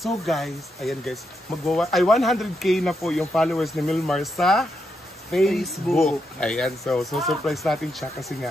So guys, ayan guys, ay 100k na po yung followers ni Milmar sa Facebook. Ayan, so surprise natin siya kasi nga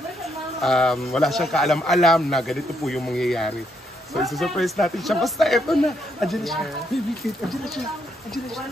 wala siyang kaalam-alam na ganito po yung mangyayari. So isusurprise natin siya. Basta eto na. Andiyan na siya. Baby Kate, andiyan na siya. Andiyan na siya.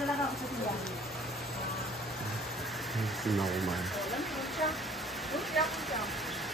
Sino ko man.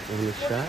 Ano siya?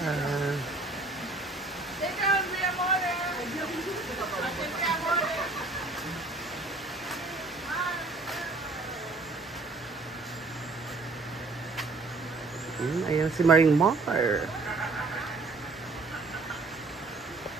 Ayan si Maring Mar.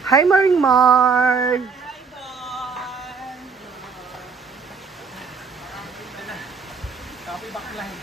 Hi Maring Mar! Hi, Don! Copy backline.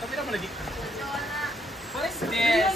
Copy na mo lagi. What is this?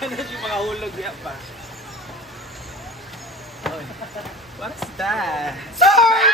Ano yung mga hulog niya pa? What is that? Sorry!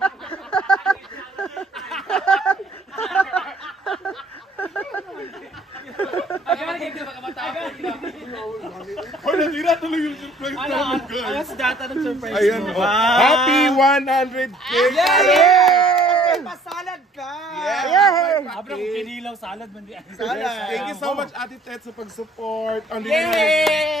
Ayan, happy 100k! Yay! Pasalad ka! Yeah! Abra ko kinilaw salad man di. Thank you so much Ate Ted sa pag-support. Yay!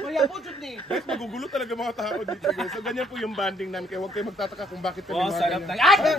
Kuya po jud ni. Guys, magugulo talaga mga tao dito guys. So ganyan po yung banding namin kaya huwag kayo magtataka kung bakit kami mga Sarap ganyan. na. Ay!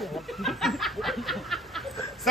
So,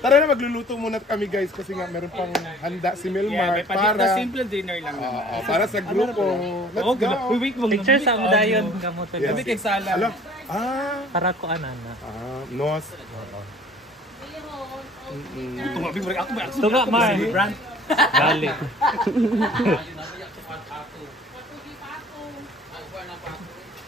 tara na magluluto muna kami guys kasi nga meron pang handa si Milmar para simple dinner lang. para sa grupo. Let's go. Picture sa mo dayon gamot. Yes. Kay salad. Alam, Para ko anana. nos. Tunga big break ako ba? Tunga Mar, brand. Dali.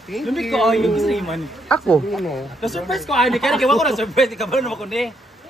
Lumbi ko ay yung gusto iman. Ako? Ano? Na-surprise ko ani kaya gawa ko na surprise ikaw ba naman ko ni.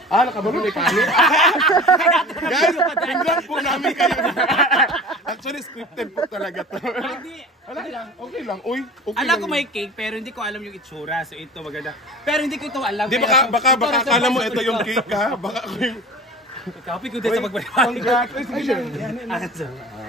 Nakabalo ni Kani. Guys, tingnan po namin kayo. Actually, scripted po talaga to. Wala lang, okay lang. Uy, okay Alam lang ko yun. may cake pero hindi ko alam yung itsura. So ito maganda. Pero hindi ko ito alam. Di baka akala mo ito yung cake ha? Baka ako yung... Copy ko din sa pagbalik. Congrats! Ay, sige lang.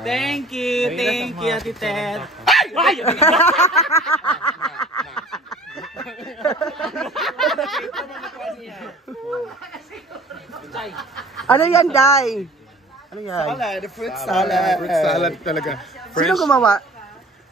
Thank you, Ate Ted. Ay! Ano yan, Day? Ano yan? Salad, fruit salad. Fruit salad talaga. Sino gumawa?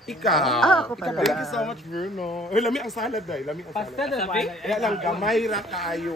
Ikaw. Ako pala. Thank you so much, Bruno. Uy, lami ang salad, Day. Lami ang salad. Kaya lang, gamay ra kaayo.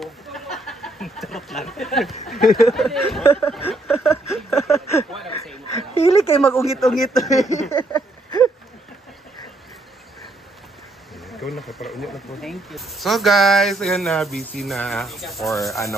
Hili kayo mag-ungit-ungit. Ikaw na, kapara-unyo na po. Thank you. So guys, ayan na, busy na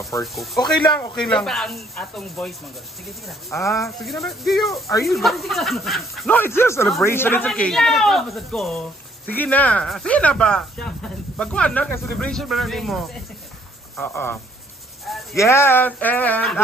for cook. Okay lang, okay lang. Pa ang atong voice mga. Sige na. Sige na. Are you? No, it's your celebration. It's okay. Masad ko. Sige na. Sige na ba? Pagkuhan na, kaya celebration ba na mo? Oo. Yes, and...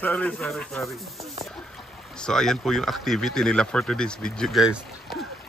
Sorry. So, ayan po yung activity nila for today's video, guys.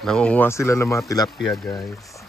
Nangunguha sila ng mga tilapia, guys.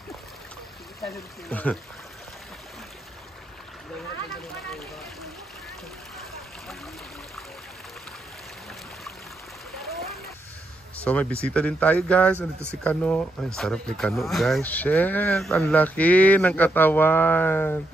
So may bisita din tayo guys. Andito si Kano. Ay sarap ni Kano guys. Shit, ang laki ng katawan.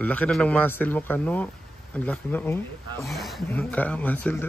Ang laki na ng muscle mo Kano. Ang laki na oh. Muscle daw.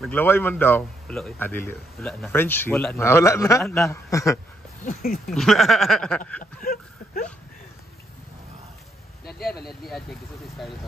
Naglaway man daw. Wala eh. Adili. Wala na. Friendship. Wala na. Wala na. Wala na.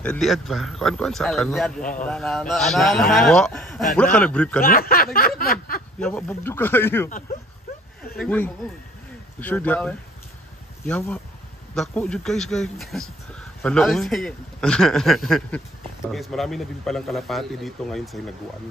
Liad ba? Kuan sa Kano? Ano? Wala ka nag-brief ka no? Yawa, bugdo kayo. Uy. Sure di ako. Yawa. Dako jud guys. Hello. Guys, marami na din palang kalapati dito ngayon sa Hinaguan.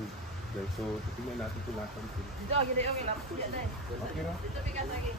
So, tingnan natin kung lahat ng sila. Dito, okay lang. Okay ra? Dito, bigas lagi.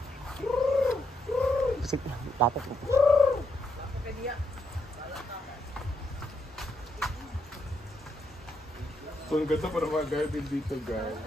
Tapos. So, ang ganda para mga garden dito, guys.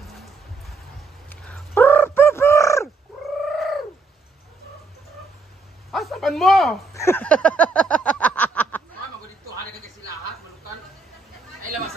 Tapan mo!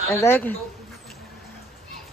And like,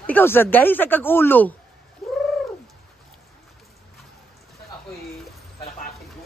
ikaw sad guys, sa kag-ulo. Ako'y kalapati ko.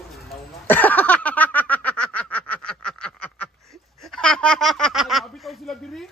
Abitaw sila diri.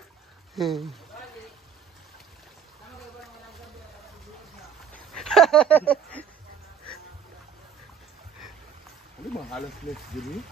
Ano mga halas next diri?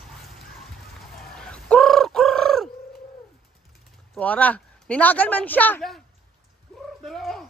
Tuwara, ninagan man siya. Dala oh.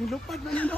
Nilupad na nila.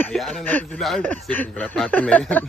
Hayaan na natin sila. Ay, isip yung kalapati na yan.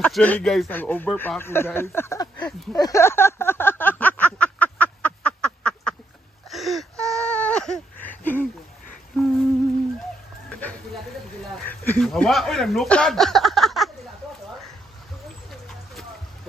Actually guys, ang over pa ako guys. Hawa, oy, naglupad.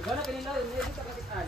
Gana kanina, hindi ka kakitaan.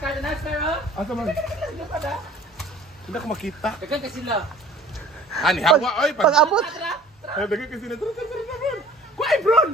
Kaya na, Spero? Asa man? Hindi ako makita. Dagan ka sila. Ani, hawa, oy. Pag-abot. Ay, dagay kasi na. Tara. Kuhay, bron!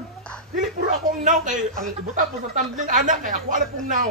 Dili, puro ako ang naw. Kay, ang ibuta po sa tumbling anak. Kay ako alam pong naw.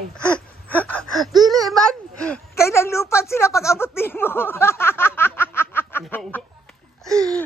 Dili man. Kay naglupat sila pag-abot nimo.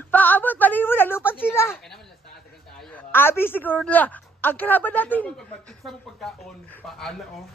Pag-abot pa nimo naglupat sila. Kaya naman last taas, dagan kayo ha. Abi siguro na ang kalaban natin. Pag magkita mo pagkaon, paana, oh.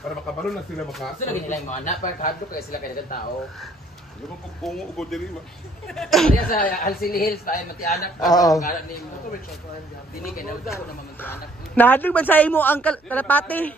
Para makabalon na sila maka... Gusto lagi nila yung mga anak, para kahadlo kaya sila kaya dagang tao. Hindi mo pagpungo ugod diri. Kaya sa Halsili Hills pa ay mati anak. Oo. Kaya ni mo. Dini kaya na gusto na mamati anak. Nahadlog man sa imo ang kalapati.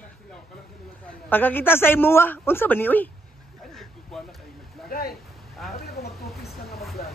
Pagkakita sa imo unsa ba ni uy?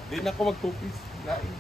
Di na ako magtupis. Lain.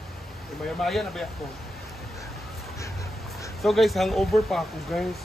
Maya-maya na ba ako? So guys, hangover pa ako guys.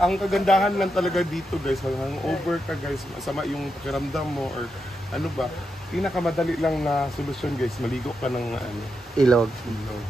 Ang kagandahan lang talaga dito guys, pag hangover ka guys, masama yung pakiramdam mo or ano ba, pinakamadali lang na solusyon guys, maligo ka ng ano, Ilog. ilog.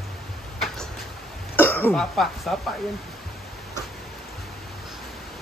Sapa yan.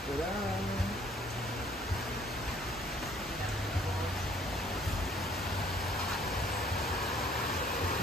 Tara.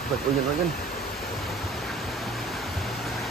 Ba't uyan.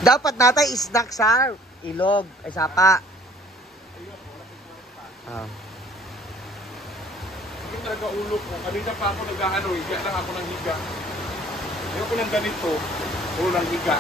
Dapat natay snack sa ilog ay sapa. Hindi talaga ulo ko. Kanina pa ako nag-ano, higa lang ako ng higa. Ayoko ng ganito, ulo ng higa.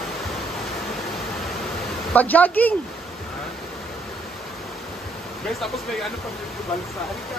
Pag-jogging. Guys, tapos may ano pag dito balsa. Halika.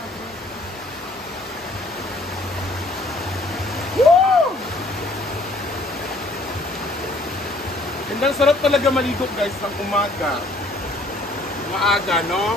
Woo! And ang sarap talaga maligo guys ng umaga. Maaga, no?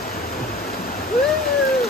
Woo!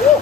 Woo!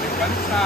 May bansa.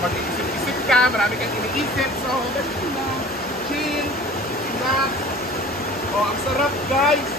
Mag-iisip-isip ka, marami kang iniisip. So, ganito na. Chill, relax. Oh, ang sarap guys!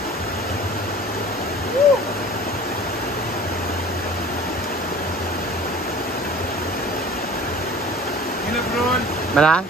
Woo! Hinabron! Mala?